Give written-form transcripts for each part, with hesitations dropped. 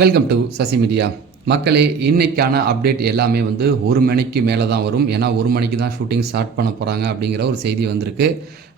Welcome to Sasi media. மக்களே, இன்னைக்கான update எல்லாமே வந்து 1 மணிக்கு மேலே தான் வரும். ஏன்னா 1 மணிக்கு தான் ஷூட்டிங் ஸ்டார்ட் பண்ண போகிறாங்க அப்படிங்கிற ஒரு செய்தி வந்திருக்கு.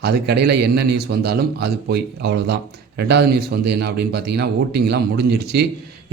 அதுக்கடையில் என்ன நியூஸ் வந்தாலும் அது போய் அவ்வளோதான். ரெண்டாவது நியூஸ் வந்து என்ன அப்படின்னு பார்த்தீங்கன்னா, ஓட்டிங்லாம் முடிஞ்சிடுச்சு.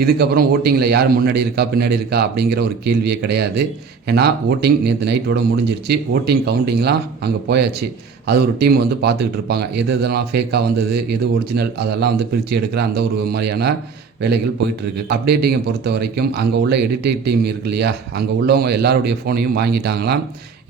இதுக்கப்புறம் ஓட்டிங்கில் யார் முன்னாடி இருக்கா பின்னாடி இருக்கா அப்படிங்கிற ஒரு கேள்வியே கிடையாது. ஏன்னா ஓட்டிங் நேற்று நைட்டோட முடிஞ்சிருச்சு. ஓட்டிங் கவுண்டிங்லாம் அங்கே போயாச்சு. அது ஒரு டீம் வந்து பார்த்துக்கிட்டு இருப்பாங்க. எது எதெல்லாம் ஃபேக்காக வந்தது, எது ஒரிஜினல், அதெல்லாம் வந்து பிரித்து எடுக்கிற அந்த ஒரு மாதிரியான வேலைகள் போயிட்டுருக்கு. அப்டேட்டிங்கை பொறுத்த வரைக்கும் அங்கே உள்ள எடிட்டிங் டீம் இருக்கு இல்லையா, அங்கே உள்ளவங்க எல்லாருடைய ஃபோனையும் வாங்கிட்டாங்களாம்.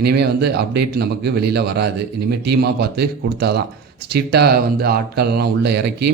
இனிமேல் வந்து அப்டேட் நமக்கு வெளியில் வராது. இனிமேல் டீமாக பார்த்து கொடுத்தா தான். ஸ்ட்ரிக்டாக வந்து ஆட்களெல்லாம் உள்ளே இறக்கி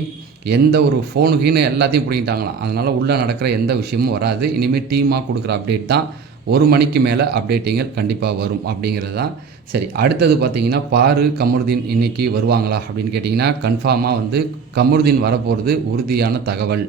எந்த ஒரு ஃபோனுக்குன்னு எல்லாத்தையும் பிடிக்கிட்டாங்களாம். அதனால் உள்ளே நடக்கிற எந்த விஷயமும் வராது. இனிமேல் டீமாக கொடுக்குற அப்டேட் தான். 1 மணிக்கு மேலே அப்டேட்டிங்கள் கண்டிப்பாக வரும் அப்படிங்கிறது தான். சரி, அடுத்தது பார்த்தீங்கன்னா, பாரு கமருதீன் இன்றைக்கி வருவாங்களா அப்படின்னு கேட்டிங்கன்னா, கன்ஃபார்மாக வந்து கமருதீன் வரப்போகிறது உறுதியான தகவல்.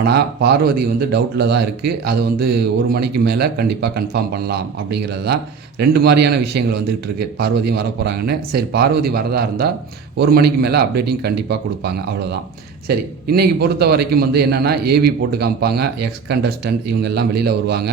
ஆனால் பார்வதி வந்து டவுட்டில் தான் இருக்குது. அது வந்து 1 மணிக்கு மேலே கண்டிப்பாக கன்ஃபார்ம் பண்ணலாம் அப்படிங்கிறது தான். 2 மாதிரியான விஷயங்கள் வந்துகிட்டு இருக்குது. பார்வதியும் வரப்போகிறாங்கன்னு. சரி, பார்வதி வரதா இருந்தால் 1 மணிக்கு மேலே அப்டேட்டிங் கண்டிப்பாக கொடுப்பாங்க, அவ்வளோதான். சரி, இன்றைக்கி பொறுத்த வரைக்கும் வந்து என்னென்னா, ஏவி போட்டு காமிப்பாங்க. எக்ஸ் கண்டஸ்டன்ட் இவங்க எல்லாம் வெளியில் வருவாங்க.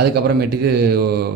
அதுக்கப்புறமேட்டுக்கு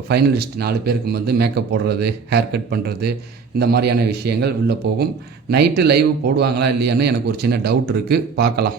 ஃபைனலிஸ்ட் 4 பேருக்கு வந்து மேக்கப் போடுறது, ஹேர் கட் பண்ணுறது, இந்த மாதிரியான விஷயங்கள் உள்ளே போகும். நைட்டு லைவ் போடுவாங்களா இல்லையான்னு எனக்கு ஒரு சின்ன டவுட் இருக்குது. பார்க்கலாம்.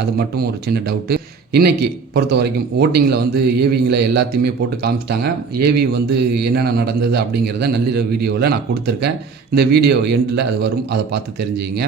அது மட்டும் ஒரு சின்ன டவுட்டு. இன்றைக்கி பொறுத்த வரைக்கும் ஓட்டிங்கில் வந்து ஏவிங்களை எல்லாத்தையுமே போட்டு காமிச்சிட்டாங்க. ஏவி வந்து என்னென்ன நடந்தது அப்படிங்கிறத நள்ளிரவு வீடியோவில் நான் கொடுத்துருக்கேன். இந்த வீடியோ எண்டில் அது வரும், அதை பார்த்து தெரிஞ்சுக்கிங்க.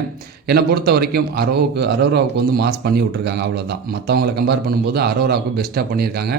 என்னை பொறுத்த வரைக்கும் அரோராவுக்கு வந்து மாஸ் பண்ணி விட்ருக்காங்க, அவ்வளோதான். மற்றவங்களை கம்பேர் பண்ணும்போது அரோராவுக்கு பெஸ்ட்டாக பண்ணியிருக்காங்க.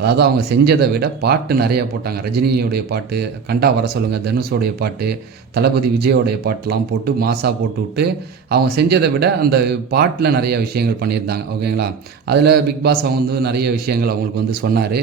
அதாவது அவங்க செஞ்சதை விட பாட்டு நிறையா போட்டாங்க. ரஜினியோடைய பாட்டு, கண்டா வர சொல்லுங்கள், தனுஷோடைய பாட்டு, தளபதி விஜயோடைய பாட்டெலாம் போட்டு மாசாக போட்டு விட்டு அவங்க செஞ்சதை விட அந்த பாட்டில் நிறைய விஷயங்கள் பண்ணியிருந்தாங்க. ஓகேங்களா? அதில் பிக் பாஸ் அவங்க வந்து நிறைய விஷயங்கள் அவங்களுக்கு வந்து சொன்னார்.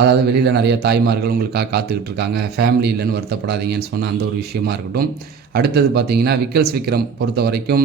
அதாவது வெளியில் நிறைய தாய்மார்கள் உங்களுக்காக காத்துக்கிட்டு இருக்காங்க, ஃபேமிலி இல்லைன்னு வருத்தப்படாதீங்கன்னு சொன்ன அந்த ஒரு விஷயமா இருக்கட்டும். அடுத்தது பார்த்தீங்கன்னா, விக்கல்ஸ் விக்ரம் பொறுத்த வரைக்கும்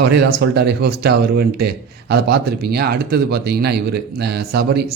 அவரே தான் சொல்லிட்டாரு ஹோஸ்ட்டாக வருவன்ட்டு, அதை பார்த்துருப்பீங்க. அடுத்தது பார்த்தீங்கன்னா, இவர்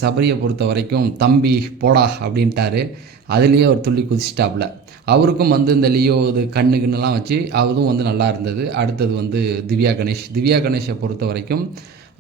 சபரியை பொறுத்த வரைக்கும் தம்பி போடா அப்படின்ட்டாரு. அதுலேயே அவர் துள்ளி குதிச்சிட்டாப்புல. அவருக்கும் வந்து இந்த லியோ இது கண்ணுக்குன்னெலாம் வச்சு அதுவும் வந்து நல்லா இருந்தது. அடுத்தது வந்து திவ்யா கணேஷை பொறுத்த வரைக்கும்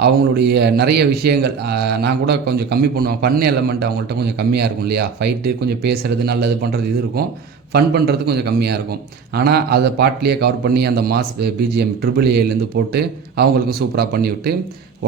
அவங்களுடைய நிறைய விஷயங்கள் நான் கூட கொஞ்சம் கம்மி பண்ணுவேன். ஃபன் எலமெண்ட் அவங்கள்ட்ட கொஞ்சம் கம்மியாக இருக்கும் இல்லையா. ஃபைட்டு கொஞ்சம் பேசுகிறது, நல்லது பண்ணுறது இது இருக்கும். ஃபன் பண்ணுறது கொஞ்சம் கம்மியாக இருக்கும். ஆனால் அதை பாட்டிலேயே கவர் பண்ணி அந்த மாஸ் பிஜிஎம் AAAலேருந்து போட்டு அவங்களுக்கும் சூப்பராக பண்ணி விட்டு,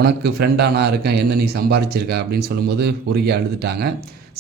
உனக்கு ஃப்ரெண்டாக நான் இருக்கேன், என்ன நீ சம்பாதிச்சிருக்க அப்படின்னு சொல்லும்போது உருகி அழுதுட்டாங்க.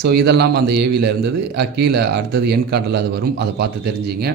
ஸோ இதெல்லாம் அந்த ஏவியில் இருந்தது. கீழே அடுத்தது என் கார்டில் அது வரும், அதை பார்த்து தெரிஞ்சிங்க.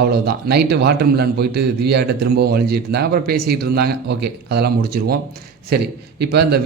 அவ்வளோதான். நைட்டு வாட்டர் மிலன் போயிட்டு திவ்யாகிட்ட திரும்பவும் வழிஞ்சிட்டு இருந்தாங்க. அப்புறம் பேசிக்கிட்டு இருந்தாங்க. ஓகே, அதெல்லாம் முடிச்சிருவோம். சரி, இப்போ இந்த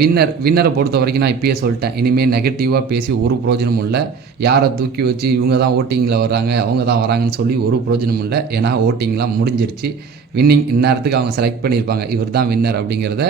வின்னரை பொறுத்த வரைக்கும் நான் இப்பயே சொல்லிட்டேன். இனிமேல் நெகட்டிவாக பேசி ஒரு பிரோஜனமும் இல்லை. யாரை தூக்கி வச்சு இவங்க தான் ஓட்டிங்கில் வர்றாங்க, அவங்க தான் வராங்கன்னு சொல்லி ஒரு பிரோஜனமும் இல்லை. ஏன்னா ஓட்டிங்லாம் முடிஞ்சிருச்சு. வின்னிங் இந்நேரத்துக்கு அவங்க செலக்ட் பண்ணியிருப்பாங்க, இவர் தான் வின்னர் அப்படிங்கிறத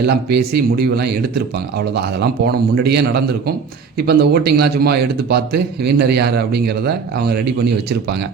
எல்லாம் பேசி முடிவெல்லாம் எடுத்திருப்பாங்க, அவ்வளோதான். அதெல்லாம் முன்னாடியே நடந்திருக்கும். இப்போ இந்த ஓட்டிங்லாம் சும்மா எடுத்து பார்த்து வின்னர் யார் அப்படிங்கிறத அவங்க ரெடி பண்ணி வச்சுருப்பாங்க.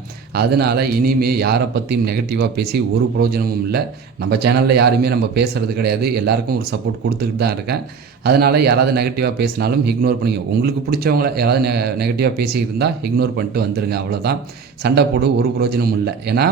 அதனால் இனிமேல் யாரை பற்றியும் நெகட்டிவாக பேசி ஒரு பிரோஜனமும் இல்லை. நம்ம சேனலில் யாருமே நம்ம பேசுகிறது கிடையாது. எல்லாருக்கும் ஒரு சப்போர்ட் கொடுத்துக்கிட்டு தான் இருக்கேன். அதனால் யாராவது நெகட்டிவாக பேசினாலும் இக்னோர் பண்ணிங்க. உங்களுக்கு பிடிச்சவங்கள யாராவது நெகட்டிவாக பேசிக்கிட்டு இருந்தால் இக்னோர் பண்ணிட்டு வந்துடுங்க, அவ்வளோதான். சண்டை போடு ஒரு பிரோஜனமும் இல்லை. ஏன்னா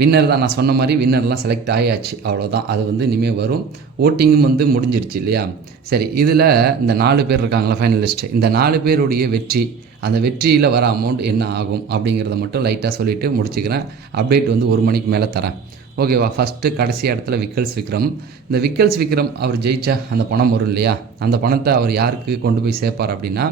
வின்னர் தான், நான் சொன்ன மாதிரி வின்னர்லாம் செலக்ட் ஆகியாச்சு, அவ்வளோதான். அது வந்து இனிமேல் வரும். ஓட்டிங்கும் வந்து முடிஞ்சிருச்சு இல்லையா. சரி, இதில் இந்த 4 பேர் இருக்காங்களா ஃபைனலிஸ்ட்டு, இந்த 4 பேருடைய வெற்றி, அந்த வெற்றியில் வர அமௌண்ட் என்ன ஆகும் அப்படிங்கிறத மட்டும் லைட்டாக சொல்லிவிட்டு முடிச்சுக்கிறேன். அப்டேட் வந்து 1 மணிக்கு மேலே தரேன், ஓகேவா. ஃபஸ்ட்டு கடைசி இடத்துல விக்கல்ஸ் விக்ரம். இந்த விக்கல்ஸ் விக்ரம் அவர் ஜெயிச்சா அந்த பணம் வரும் இல்லையா, அந்த பணத்தை அவர் யாருக்கு கொண்டு போய் சேர்ப்பார் அப்படின்னா,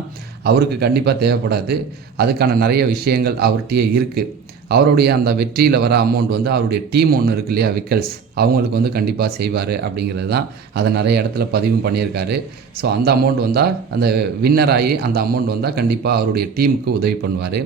அவருக்கு கண்டிப்பாக தேவைப்படாது. அதுக்கான நிறைய விஷயங்கள் அவர்கிட்டயே இருக்குது. அவருடைய அந்த வெற்றியில் வர அமௌண்ட் வந்து அவருடைய டீம் ஒன்று இருக்கு இல்லையா, விக்கல்ஸ், அவங்களுக்கு வந்து கண்டிப்பாக செய்வார் அப்படிங்கிறது தான். அதை நிறைய இடத்துல பதிவும் பண்ணியிருக்காரு. ஸோ அந்த அமௌண்ட் வந்தால், அந்த வின்னர் ஆகி அந்த அமௌண்ட் வந்தால் கண்டிப்பாக அவருடைய டீமுக்கு உதவி பண்ணுவார்.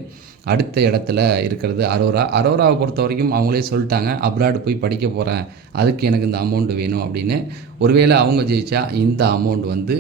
அடுத்த இடத்துல இருக்கிறது அரோராவை பொறுத்த வரைக்கும் அவங்களே சொல்லிட்டாங்க, அப்ராடு போய் படிக்க போகிறேன், அதுக்கு எனக்கு இந்த அமௌண்ட் வேணும் அப்படின்னு. ஒருவேளை அவங்க ஜெயித்தா இந்த அமௌண்ட் வந்து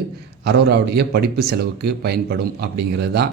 அரோராவுடைய படிப்பு செலவுக்கு பயன்படும் அப்படிங்கிறது தான்.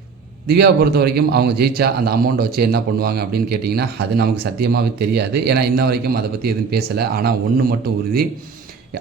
திவ்யாவை பொறுத்த வரைக்கும் அவங்க ஜெயிச்சா அந்த அமௌண்ட்டை வச்சு என்ன பண்ணுவாங்க அப்படின்னு கேட்டிங்கன்னா, அது நமக்கு சத்தியமாகவே தெரியாது. ஏன்னா இன்ன வரைக்கும் அதை பற்றி எதுவும் பேசலை. ஆனால் ஒன்று மட்டும் உறுதி,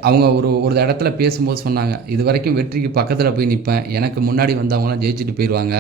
அவங்க ஒரு இடத்துல பேசும்போது சொன்னாங்க, இது வரைக்கும் வெற்றிக்கு பக்கத்தில் போய் நிற்பேன், எனக்கு முன்னாடி வந்தவங்களாம் ஜெயிச்சுட்டு போயிடுவாங்க,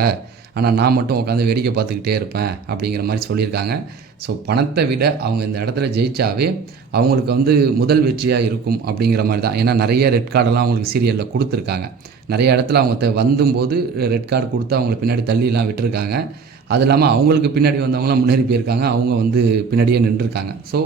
ஆனால் நான் மட்டும் உட்காந்து வேடிக்கை பார்த்துக்கிட்டே இருப்பேன் அப்படிங்கிற மாதிரி சொல்லியிருக்காங்க. ஸோ பணத்தை விட அவங்க இந்த இடத்துல ஜெயிச்சாவே அவங்களுக்கு வந்து முதல் வெற்றியாக இருக்கும் அப்படிங்கிற மாதிரி தான். ஏன்னா நிறைய ரெட் கார்டெல்லாம் அவங்களுக்கு சீரியலில் கொடுத்துருக்காங்க. நிறைய இடத்துல அவங்க வந்தும்போது ரெட் கார்டு கொடுத்து அவங்கள பின்னாடி தள்ளிலாம் விட்டுருக்காங்க. அது இல்லாமல் அவங்களுக்கு பின்னாடி வந்தவங்களாம் முன்னேறி போயிருக்காங்க. அவங்க வந்து பின்னாடியே நின்றுருக்காங்க. ஸோ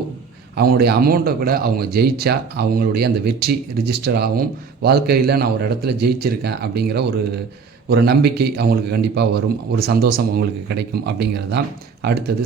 அவங்களுடைய அமௌண்ட்டை விட அவங்க ஜெயிச்சா அவங்களுடைய அந்த வெற்றி ரிஜிஸ்டர் ஆகும். வாழ்க்கையில் நான் ஒரு இடத்துல ஜெயிச்சிருக்கேன் அப்படிங்கிற ஒரு நம்பிக்கை அவங்களுக்கு கண்டிப்பாக வரும். ஒரு சந்தோஷம் அவங்களுக்கு கிடைக்கும் அப்படிங்கிறது தான். அடுத்தது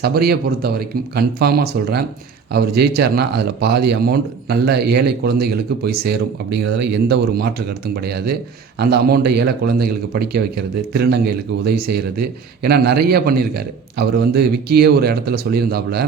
சபரியை பொறுத்த வரைக்கும் கன்ஃபார்மாக சொல்கிறேன், அவர் ஜெயிச்சார்னா அதில் பாதி அமௌண்ட் நல்ல ஏழை குழந்தைகளுக்கு போய் சேரும் அப்படிங்கிறதுல எந்த ஒரு மாற்று கருத்தும் கிடையாது. அந்த அமௌண்ட்டை ஏழை குழந்தைகளுக்கு படிக்க வைக்கிறது, திருநங்கைகளுக்கு உதவி செய்கிறது, ஏன்னா நிறைய பண்ணியிருக்காரு. அவர் வந்து விக்கியே ஒரு இடத்துல சொல்லியிருந்தாப்புல,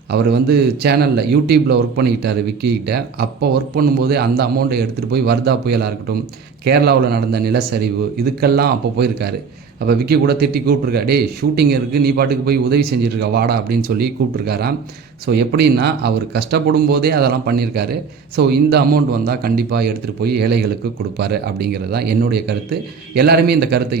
அவர் வந்து சேனலில் யூடியூப்பில் ஒர்க் பண்ணிக்கிட்டார் விக்கிக்கிட்ட. அப்போ ஒர்க் பண்ணும்போதே அந்த அமௌண்ட்டை எடுத்துகிட்டு போய் வர்தா புயலாக இருக்கட்டும், கேரளாவில் நடந்த நிலச்சரிவு, இதுக்கெல்லாம் அப்போ போயிருக்காரு. அப்போ விக்கி கூட திட்டி கூப்பிட்ருக்கா, டேய் ஷூட்டிங் இருக்குது, நீ பாட்டுக்கு போய் உதவி செஞ்சுருக்கா வாடா அப்படின்னு சொல்லி கூப்பிட்ருக்காராம். ஸோ எப்படின்னா அவர் கஷ்டப்படும் போதே அதெல்லாம் பண்ணியிருக்காரு. ஸோ இந்த அமௌண்ட் வந்தால் கண்டிப்பாக எடுத்துகிட்டு போய் ஏழைகளுக்கு கொடுப்பாரு அப்படிங்கிறது தான் என்னுடைய கருத்து. எல்லாருமே இந்த கருத்தை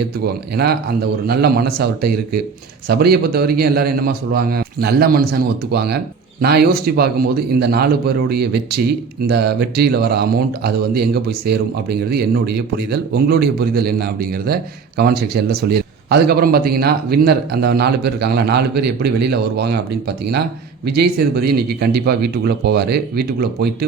ஏற்றுக்குவாங்க. ஏன்னா அந்த ஒரு நல்ல மனசு அவர்கிட்ட இருக்குது. சபரியை பொறுத்த வரைக்கும் எல்லோரும் என்னமா சொல்லுவாங்க, நல்ல மனுஷன்னு ஒத்துக்குவாங்க. நான் யோசித்து பார்க்கும்போது இந்த 4 பேருடைய வெற்றி, இந்த வெற்றியில் வர அமௌண்ட் அது வந்து எங்கே போய் சேரும் அப்படிங்கிறது என்னுடைய புரிதல். உங்களுடைய புரிதல் என்ன அப்படிங்கிறத கமெண்ட் செக்ஷனில் சொல்லிடுறேன். அதுக்கப்புறம் பார்த்தீங்கன்னா வின்னர் அந்த 4 பேர் இருக்காங்களா, 4 பேர் எப்படி வெளியில் வருவாங்க அப்படின்னு பார்த்தீங்கன்னா, விஜய் சேதுபதி இன்றைக்கி கண்டிப்பாக வீட்டுக்குள்ளே போவார். வீட்டுக்குள்ளே போயிட்டு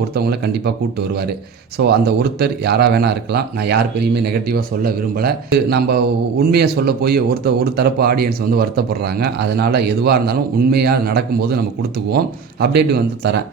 ஒருத்தவங்களை கண்டிப்பாக கூப்பிட்டு வருவார். ஸோ அந்த ஒருத்தர் யாராக வேணா இருக்கலாம். நான் யார் பெரியுமே நெகட்டிவாக சொல்ல விரும்பலை. நம்ம உண்மையை சொல்ல போய் ஒரு தரப்பு ஆடியன்ஸ் வந்து வருத்தப்படுறாங்க. அதனால் எதுவாக இருந்தாலும் உண்மையாக நடக்கும்போது நம்ம கொடுத்துக்குவோம். அப்டேட்டு வந்து தரேன்.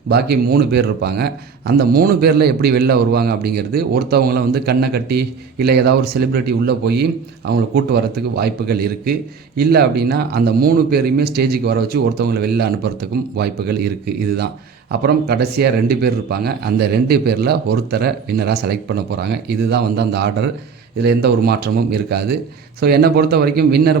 பாக்கி 3 பேர் இருப்பாங்க. அந்த 3 பேரில் எப்படி வெளில வருவாங்க அப்படிங்கிறது, ஒருத்தவங்கள வந்து கண்ணை கட்டி இல்லை ஏதாவது ஒரு செலிப்ரிட்டி உள்ளே போய் அவங்கள கூட்டு வரத்துக்கு வாய்ப்புகள் இருக்குது. இல்லை அப்படின்னா அந்த 3 பேரையுமே ஸ்டேஜுக்கு வர வச்சு ஒருத்தவங்களை வெளில அனுப்புறதுக்கும் வாய்ப்புகள் இருக்குது. இதுதான். அப்புறம் கடைசியாக 2 பேர் இருப்பாங்க. அந்த 2 பேரில் ஒருத்தரை வின்னராக செலக்ட் பண்ண போகிறாங்க. இதுதான் வந்து அந்த ஆர்டர். இதில் எந்த ஒரு மாற்றமும் இருக்காது. ஸோ என்னை பொறுத்த வரைக்கும் வின்னரை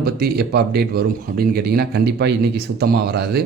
பற்றி எப்போ அப்டேட் வரும் அப்படின்னு கேட்டிங்கன்னா, கண்டிப்பாக இன்றைக்கி சுத்தமாக வராது,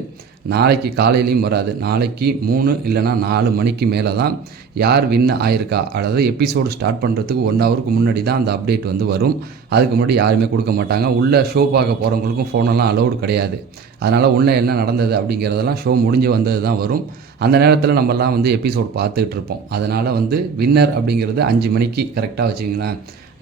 நாளைக்கு காலையிலையும் வராது. நாளைக்கு 3 இல்லைனா 4 மணிக்கு மேலே தான் யார் வின் ஆயிருக்கா, அதாவது எபிசோடு ஸ்டார்ட் பண்ணுறதுக்கு 1 ஹவருக்கு முன்னாடி தான் அந்த அப்டேட் வந்து வரும். அதுக்கு முன்னாடி யாருமே கொடுக்க மாட்டாங்க. உள்ளே ஷோ பார்க்க போகிறவங்களுக்கும் ஃபோனெல்லாம் அலௌடு கிடையாது. அதனால் உள்ளே என்ன நடந்தது அப்படிங்கிறதெல்லாம் ஷோ முடிஞ்சு வந்தது தான் வரும். அந்த நேரத்தில் நம்மலாம் வந்து எபிசோட் பார்த்துக்கிட்டு இருப்போம். அதனால் வந்து வின்னர் அப்படிங்கிறது 5 மணிக்கு கரெக்டாக வச்சிங்களேன்,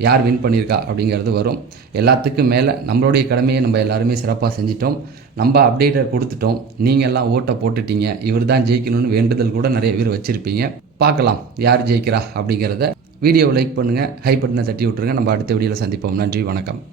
யார் வின் பண்ணியிருக்கா அப்படிங்கிறது வரும். எல்லாத்துக்கும் மேலே நம்மளுடைய கடமையை நம்ம எல்லாருமே சிறப்பாக செஞ்சிட்டோம். நம்ம அப்டேட்டை கொடுத்துட்டோம். நீங்கள் எல்லாம் ஓட்டை போட்டுட்டீங்க. இவர் தான் ஜெயிக்கணும்னு வேண்டுதல் கூட நிறைய பேர் வச்சுருப்பீங்க. பார்க்கலாம் யார் ஜெயிக்கிறா அப்படிங்கிறத. வீடியோவை லைக் பண்ணுங்கள், ஹை பட்டனை தட்டி விட்ருங்க. நம்ம அடுத்த வீடியோவில் சந்திப்போம். நன்றி, வணக்கம்.